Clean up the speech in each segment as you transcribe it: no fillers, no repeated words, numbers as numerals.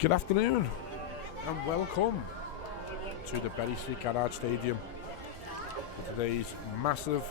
Good afternoon and welcome to the Berry Street Garage Stadium for today's massive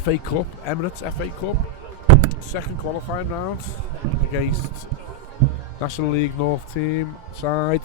FA Cup, Emirates FA Cup, second qualifying round against National League North team side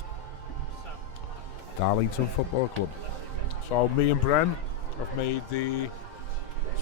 Darlington Football Club. So me and Bren have made the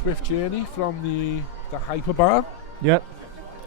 swift journey from the Hyperbar. Yep.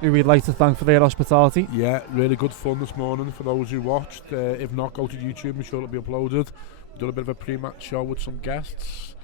Who we'd like to thank for their hospitality. Yeah, really good fun this morning for those who watched. If not, go to YouTube, I'm sure it'll be uploaded. We've done a bit of a pre-match show with some guests.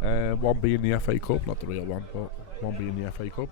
One being the FA Cup, not the real one, but one being the FA Cup.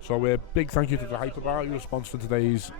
So big thank you to the Hyperbar who sponsored today's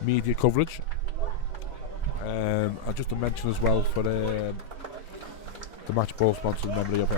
media coverage. I'll just mention as well for the match ball sponsor in memory of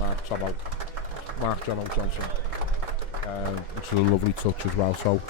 Mark John Johnson. Which is a lovely touch as well. So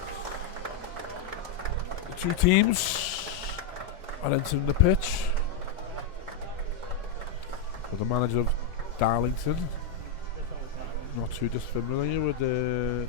the two teams are entering the pitch. With the manager of Darlington, not too dissimilar with the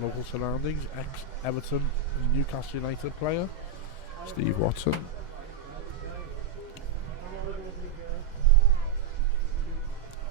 local surroundings, ex-Everton and Newcastle United player, Steve Watson.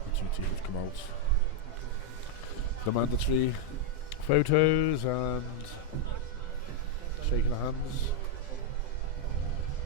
The two teams come out. The mandatory photos and shaking hands.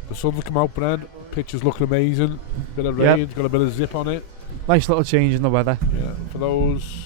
The sun's come out, Bren. Pitch is looking amazing. Bit of rain, got a bit of zip on it. Nice little change in the weather. Yeah. For those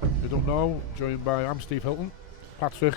who don't know, joined by I'm Steve Hilton, Patrick.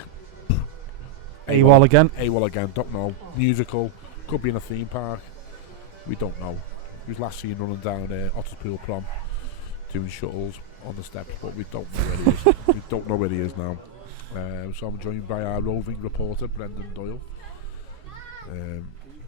AWOL again. AWOL again. Don't know. Musical. Could be in a theme park. We don't know. He was last seen running down Otterspool Prom, doing shuttles on the steps, but we don't know where he is. We don't know where he is now. So I'm joined by our roving reporter, Brendan Doyle.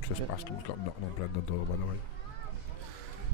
Chris Bascom's got nothing on Brendan Doyle, by the way.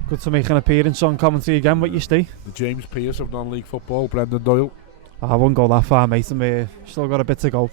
Good to make an appearance on commentary again with you, Steve. The James Pearce of non-league football, Brendan Doyle. I won't go that far, mate, and we still got a bit to go.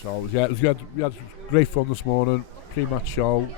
So yeah, we had great fun this morning. Pre-match show.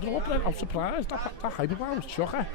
You know what, Brendan? I'm surprised. That Hyperbar was chocker.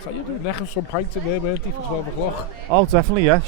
So you're doing necking some pints in there, weren't you, for 12 o'clock? Oh, definitely, yeah.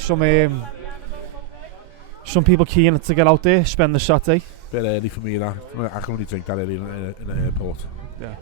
Some people keen to get out there, spend the Saturday. Bit early for me, that. I can only drink that early in an airport. Yeah.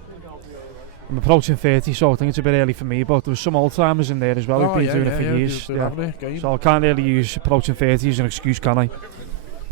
I'm approaching 30, so I think it's a bit early for me, but there was some old timers in there as well who've been doing it for years. So I can't really use approaching 30 as an excuse, can I?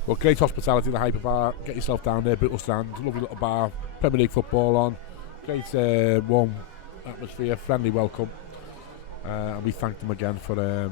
Well, great hospitality, the Hyperbar. Get yourself down there, Bootle stand, lovely little bar, Premier League football on. Great warm atmosphere, friendly welcome. And we thank them again for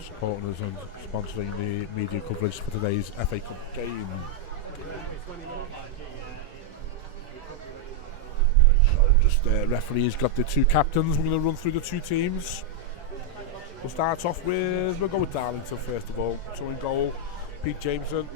supporting us and sponsoring the media coverage for today's FA Cup game. Referee's got the two captains. We're going to run through the two teams. We'll start off we'll go with Darlington first of all. So in goal, Pete Jameson.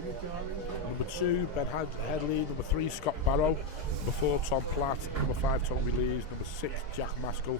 Number 2, Ben Headley. Number 3, Scott Barrow. Number 4, Tom Platt. Number 5, Toby Lees. Number 6, Jack Maskell.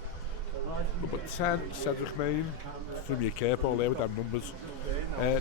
Number 10, Cedric Main. Threw me a curveball there with them numbers.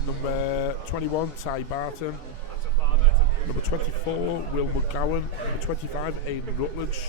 Number 21, Ty Barton. Number 24, Will McGowan. Number 25, Aidan Rutledge.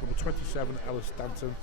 Number 27, Ellis Stanton.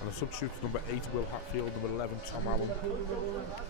And a substitute number 8, Will Hatfield. Number 11, Tom Allen.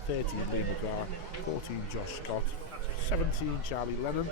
13, Lee McGrath. 14, Josh Scott. 17, Charlie Lennon.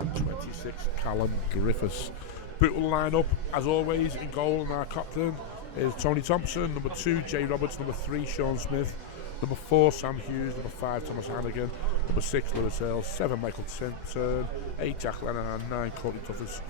And 26, Callum Griffiths. Brutal line-up, as always, in goal. And our captain is Tony Thompson. Number 2, Jay Roberts. Number 3, Sean Smith. Number 4, Sam Hughes. Number 5, Thomas Hannigan. Number 6, Lewis Earl. 7, Michael Tinton. 8, Jack Lennon. And 9, Courtney Tuffers.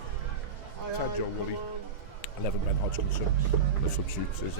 10, Joe Woody. 11, Ben Hodgkinson. The substitutes is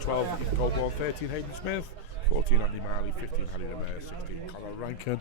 12, Ethan Colborn. 13, Hayden Smith. 14, Andy Marley. 15, Harry Lemire. 16, Conor Rankin.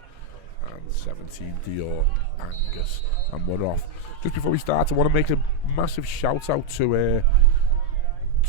And 17, Dior Angus. And we're off. Just before we start, I want to make a massive shout out to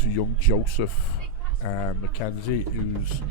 young Joseph Mackenzie, who's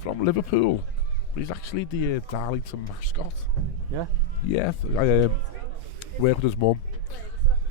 from Liverpool, but he's actually the Darlington mascot. Yeah? Yeah, I work with his mum,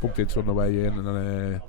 bumped into her on the way in, and then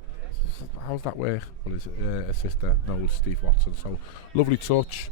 how's that work? Well, his sister knows Steve Watson, so lovely touch.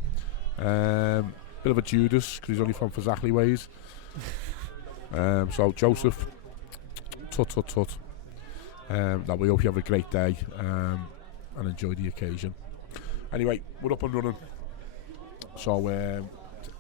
Bit of a Judas, because he's only from Fazakerley ways. So Joseph, tut. That we hope you have a great day and enjoy the occasion. Anyway, we're up and running. So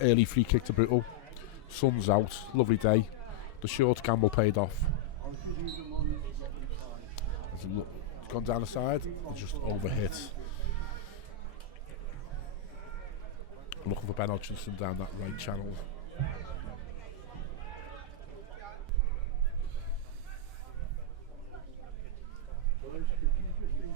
early free kick to Bootle. Sun's out, lovely day. The short gamble paid off. It's gone down the side and just overhit. Looking for Ben Hodgkinson down that right channel.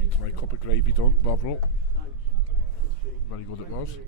It's my cup of gravy done, Bovril. Very good it was.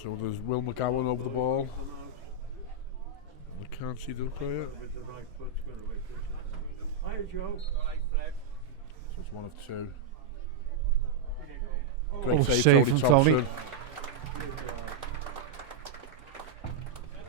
So there's Will McGowan over the ball. I can't see the player. So it's one of two. Great save from Tony.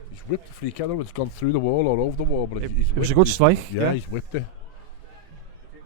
He's whipped the free kick. It's gone through the wall or over the wall, but it was a good strike. Yeah, he's whipped it.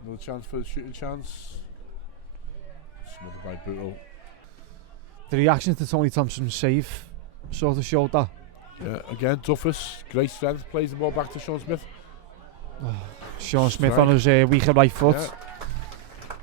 Another chance for the shooting chance. Smothered by Bootle. The reaction to Tony Thompson's save sort of showed that. Yeah, again, Duffus, great strength, plays the ball back to Sean Smith. Sean Smith on his weaker right foot. Yeah.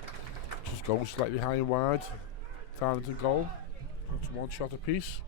Just goes slightly high and wide. Darlington goal. That's one shot apiece.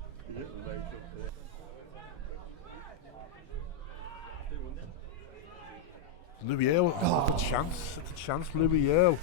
Louis Earl, it's a chance, Louis Earl.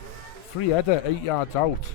Free header, 8 yards out.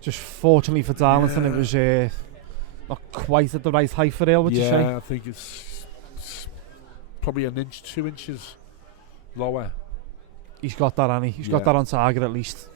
Just fortunately for Darlington, it was not quite at the right height for Earl, would you say? Yeah, I think it's probably an inch, 2 inches lower. He's got that, hasn't he? He's got that on target at least.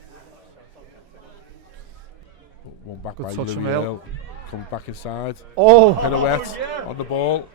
One back Good by touch Louis Earl. Coming back inside. Oh! Pirouette on the ball.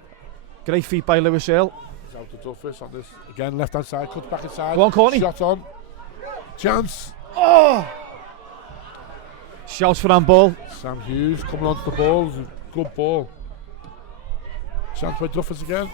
Great feet by Lewis Earl. He's out to Duffus on this. Again, left hand side, cuts back inside. Go on, Courtney. Shot on. Chance. Oh! Shouts for handball. Sam Hughes coming onto the ball. It's a good ball. Chance by Duffus again.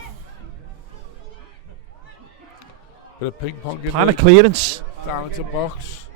Bit of ping pong in Kind of clearance. Darlington box.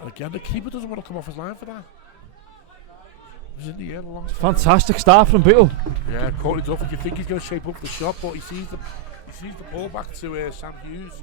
And again, the keeper doesn't want to come off his line for that. He was in the air a long time. Fantastic start from Bootle. Yeah, Courtney Duffus, you think he's going to shape up the shot, but he sees the ball back to Sam Hughes.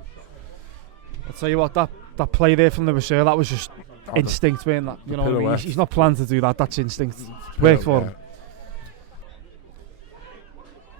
I'll tell you what, that play there from Lewis Earl, that was just instinct, man. That, you know what I mean? He's not planned to do that, that's instinct. Worked for him.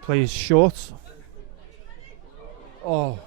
Plays short. Oh.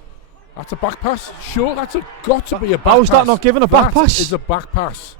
That's a back pass. Sure, that's got to be a back pass. How is that not given a back pass? That is a back pass.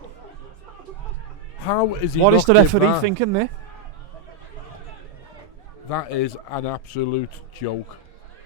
How is he What not is the referee that? thinking there? That is an absolute joke.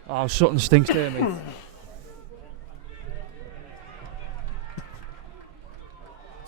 Oh, something stinks there, mate.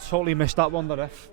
Totally missed that one, the ref.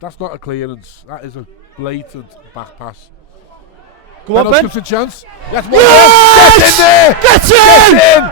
That's not a clearance. That is a blatant back pass. Go on, Ben. A chance. That's one. Yes! Get in there! Get in!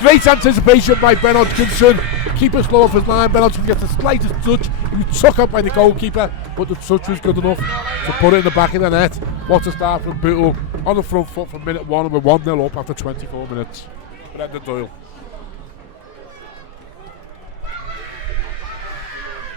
Great anticipation by Ben Hodgkinson. Keeper slow off his line. Ben Hodgkinson gets the slightest touch. He was took up by the goalkeeper, but the touch was good enough to put it in the back of the net. What a start from Bootle on the front foot from minute 1, and we're 1-0 up after 24 minutes. Brendan Doyle.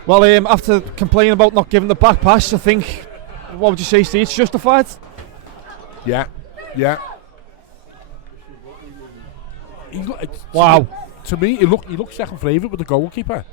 Well, after complaining about not giving the back pass, I think, what would you say, Steve? It's justified? Yeah. Wow. To me, he looked second favourite with the goalkeeper,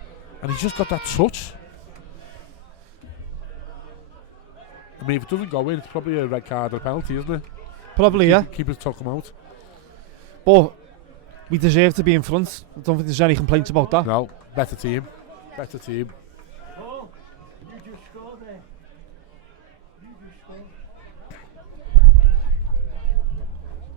and he's just got that touch. I mean, if it doesn't go in, it's probably a red card or a penalty, isn't it? Probably, yeah. Keepers took him out. But we deserve to be in front. I don't think there's any complaints about that. No, better team.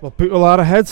Well, Bootle are ahead.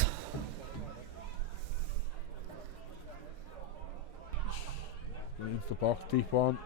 Into the box, deep one.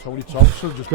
Tony Thompson just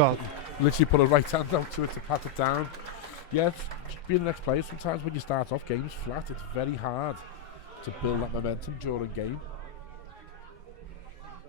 literally put a right hand out to it to pat it down. Yeah, just being the next player, sometimes when you start off games flat, it's very hard to build that momentum during game.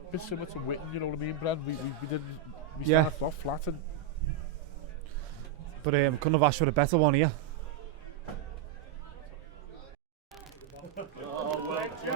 A bit similar to Witten, you know what I mean, Brad? We started off flat, and but couldn't have asked for a better one here.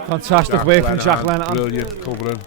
Fantastic work from Jack Lennon. Brilliant covering.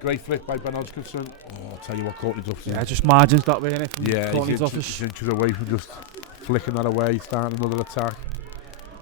Great flick by Ben Hodgkinson. Oh, I'll tell you what, Courtney Duff's Yeah, just margins that way, innit? Yeah, he's inches away from just flicking that away, starting another attack.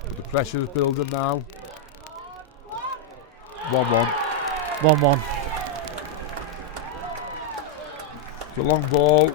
But the pressure's building now. 1-1. 1-1. It's a long ball.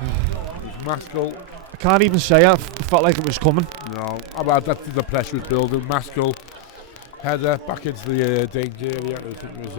It's Maskell. I can't even say I felt like it was coming. No, about that the pressure was building. Maskell header back into the danger area. I think it was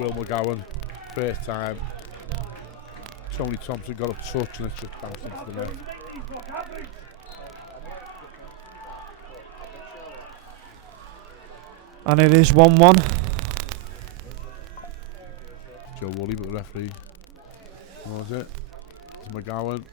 Will McGowan. First time. Tony Thompson got a touch and it just bounced into the net. And it is 1-1. Joe Woolley, but the referee. What was it? It's McGowan.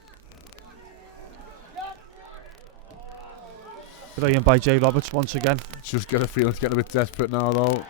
Brilliant by Jay Roberts once again. Just get a feeling it's getting a bit desperate now though.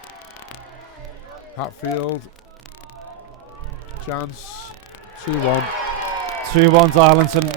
Hatfield. Chance. 2-1. 2-1 Darlington.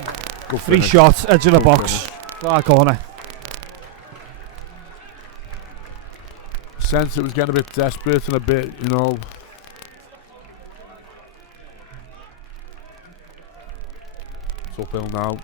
Free shot, edge of the box. Far corner. Sense it was getting a bit desperate and a bit, you know. It's uphill now.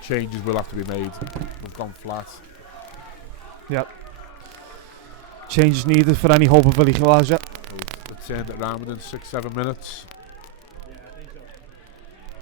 Changes will have to be made. We've gone flat. Yep. Changes needed for any hope of an equaliser. We've turned it around within 6-7 minutes.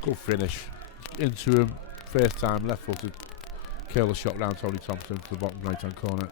Good finish. Into him. First time, left footed. Kill a shot round Tony Thompson to the bottom right hand corner.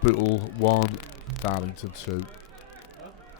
Bootle 1, Darlington 2.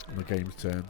And the game's turned.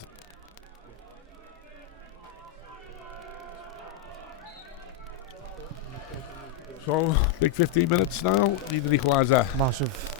So, big 15 minutes now. Need an equaliser. Massive.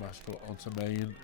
Maskell onto Main.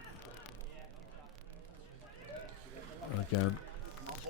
And again,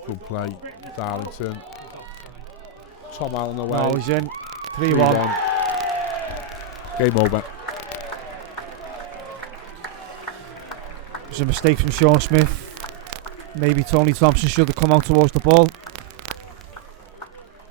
good play. Darlington. Tom Allen away. Oh, he's in. 3-1. Game over. It was a mistake from Sean Smith. Maybe Tony Thompson should have come out towards the ball.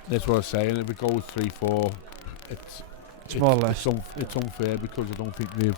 That's what I'm saying. If it goes 3-4, it's more or less. It's unfair because I don't think they've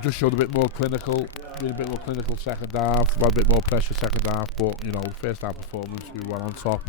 just showed a bit more clinical, been a bit more clinical second half, had a bit more pressure second half. But you know, first half performance, we were on top.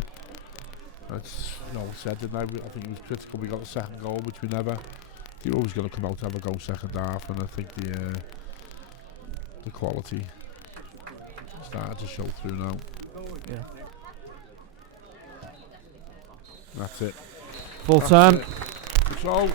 That's said, didn't I? I think it was critical. We got the second goal, which we never. They're always going to come out and have a go second half, and I think the quality started to show through now. Yeah. That's it. Full time. So,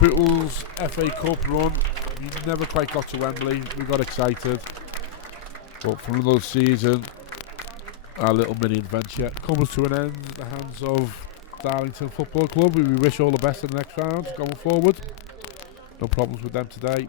Bootle's FA Cup run. We never quite got to Wembley. We got excited, but for another season, our little mini adventure comes to an end at the hands of Darlington Football Club. We wish all the best in the next round going forward. No problems with them today.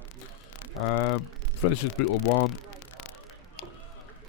Finishes Bootle 1,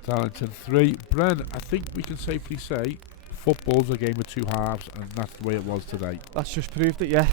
Darlington 3. Bren, I think we can safely say football's a game of two halves, and that's the way it was today. That's just proved it, yeah.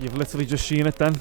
You've literally just seen it then.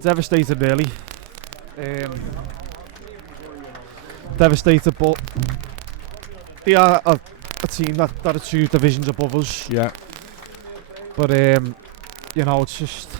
Devastated, really. Devastated, but they are a team that are 2 divisions above us. Yeah. But you know, it's just,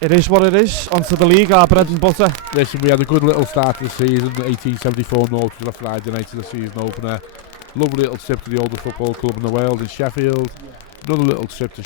it is what it is. Onto the league, our bread and butter. Listen, we had a good little start to the season. 1874 North was a Friday night of the season opener. Lovely little trip to the oldest football club in the world in Sheffield. Another little trip to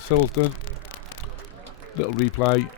Silverton. Little replay.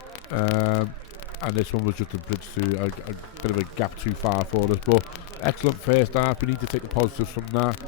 And this one was just a bridge to a bit of a gap too far for us. But excellent first half. We need to take the positives from that.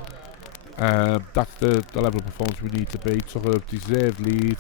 That's the level of performance we need to be. Took a deserved lead.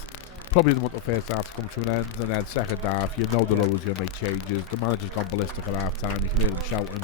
Probably didn't want the first half to come to an end. And then second half, you know the Lower's going to make changes. The manager's gone ballistic at half time. You can hear them shouting.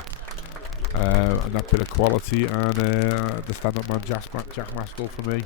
And that bit of quality. And the stand-up man, Jack Maskell, for me,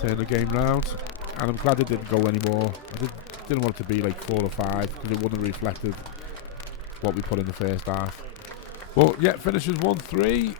turned the game round. And I'm glad it didn't go anymore. I didn't want it to be like 4 or 5 because it wouldn't have reflected what we put in the first half. But yeah, finishes 1-3.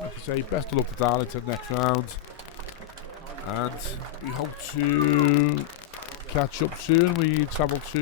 Like I say, best of luck to Darlington next round. And we hope to catch up soon. We travel to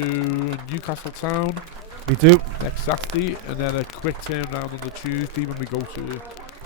Newcastle town. We do. Next Saturday. And then a quick turn round on the Tuesday when we go to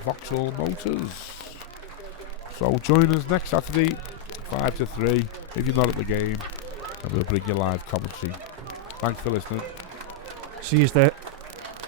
Vauxhall Motors. So join us next Saturday, 5 to 3. If you're not at the game, and we'll bring you live commentary. Thanks for listening. See you there.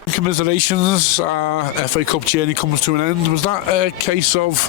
Commiserations, FA Cup journey comes to an end. Was that a case of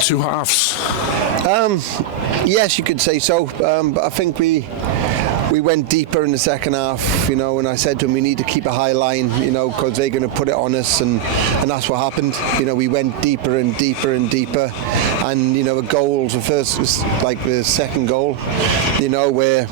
two halves? Yes, you could say so. But I think we went deeper in the second half, you know, and I said to him, we need to keep a high line, you know, because they're going to put it on us, and that's what happened. You know, we went deeper and deeper and deeper, and, you know, the goals, the first was like the second goal, you know, where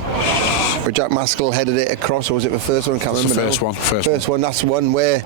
Jack Maskell headed it across, or was it the first one? I can't remember. First one. That's one where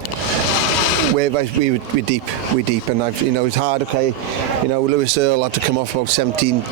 we're deep, and I've, you know, it's hard. Okay, you know, Lewis Earl had to come off about 17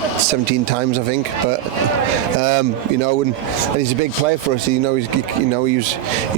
times, I think, but you know, and he's a big player for us. You know, he's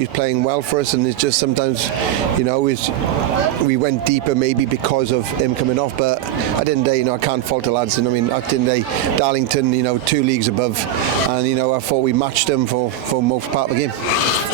playing well for us, and it's just sometimes, you know, we went deeper maybe because of him coming off. But at the end of the day, you know, I can't fault the lads. And I mean, at the end of the day, Darlington, you know, 2 leagues above, and you know, I thought we matched them for most part of the game.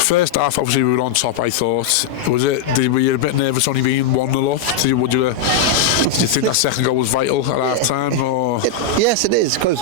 First half, obviously we were on top. I thought, were you a bit nervous only being 1-0 up? Did you think that second goal was vital at half time? Or? Yes, it is, because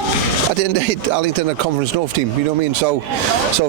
at the end of the day, Darlington are a Conference North team. You know what I mean? So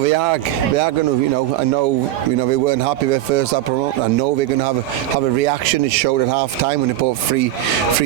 they are going to, you know, I know, you know, they weren't happy with first half. I know they're going to have a reaction. It showed at half time when they put three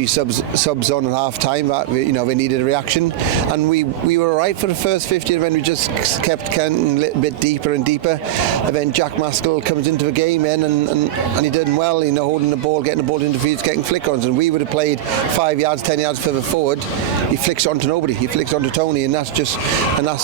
subs on at half time that, you know, they needed a reaction, and we were right for the first 50, and then we just kept getting a little bit deeper and deeper. And then Jack Maskell comes into the game and he did well, you know, holding the ball, getting the ball into the field, getting flick-ons, and we would have played 5 yards, 10 yards further forward. He flicks onto nobody. He flicks onto Tony, and that's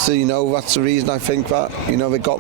you know, that's the reason I think that, you know, we got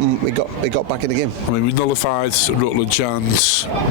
back in the game. I mean, we nullified Rutledge and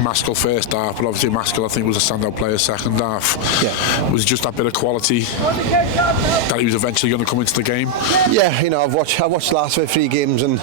Maskell first half, but obviously Maskell, I think, was a standout player second half. Yeah. Was it just that bit of quality that he was eventually going to come into the game? Yeah, you know, I watched the last 3 games, and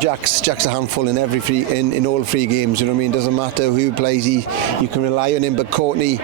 Jack's a handful in in all 3 games. You know what I mean? Doesn't matter who plays, you can rely on him. But Courtney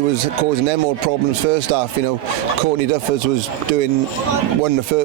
was causing them all problems first half. You know, Courtney Duffers was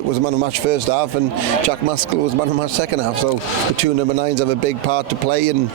was man of match first half, and Jack Maskell was man of match second half. So the 2 number 9s have a big part to play, and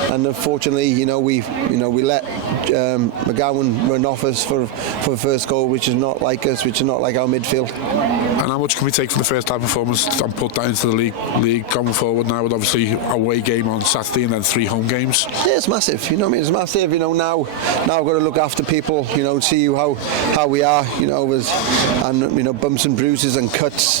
unfortunately, you know, we let McGowan run off us for the first goal, which is not like us, which is not like our midfield. And how much can we take from the first half performance and put that into the league going forward now, with obviously away game on Saturday and then 3 home games? Yeah, it's massive. You know what I mean? It's massive. You know, now I've got to look after people. You know, see how we are. You know, and you know, bumps and bruises and cuts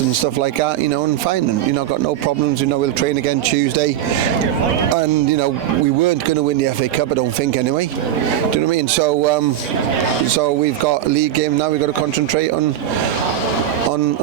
and stuff like that. You know, and fine. And, you know, got no problems. You know, we'll train again Tuesday. And you know, we weren't going to win the FA Cup, I don't think, anyway. Do you know what I mean? So we've got a league game now. We've got to concentrate on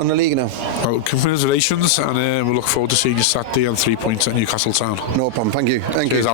the league now. Well, congratulations, and we'll look forward to seeing you Saturday and 3 points at Newcastle Town. No problem. Thank you. Cheers, Alan.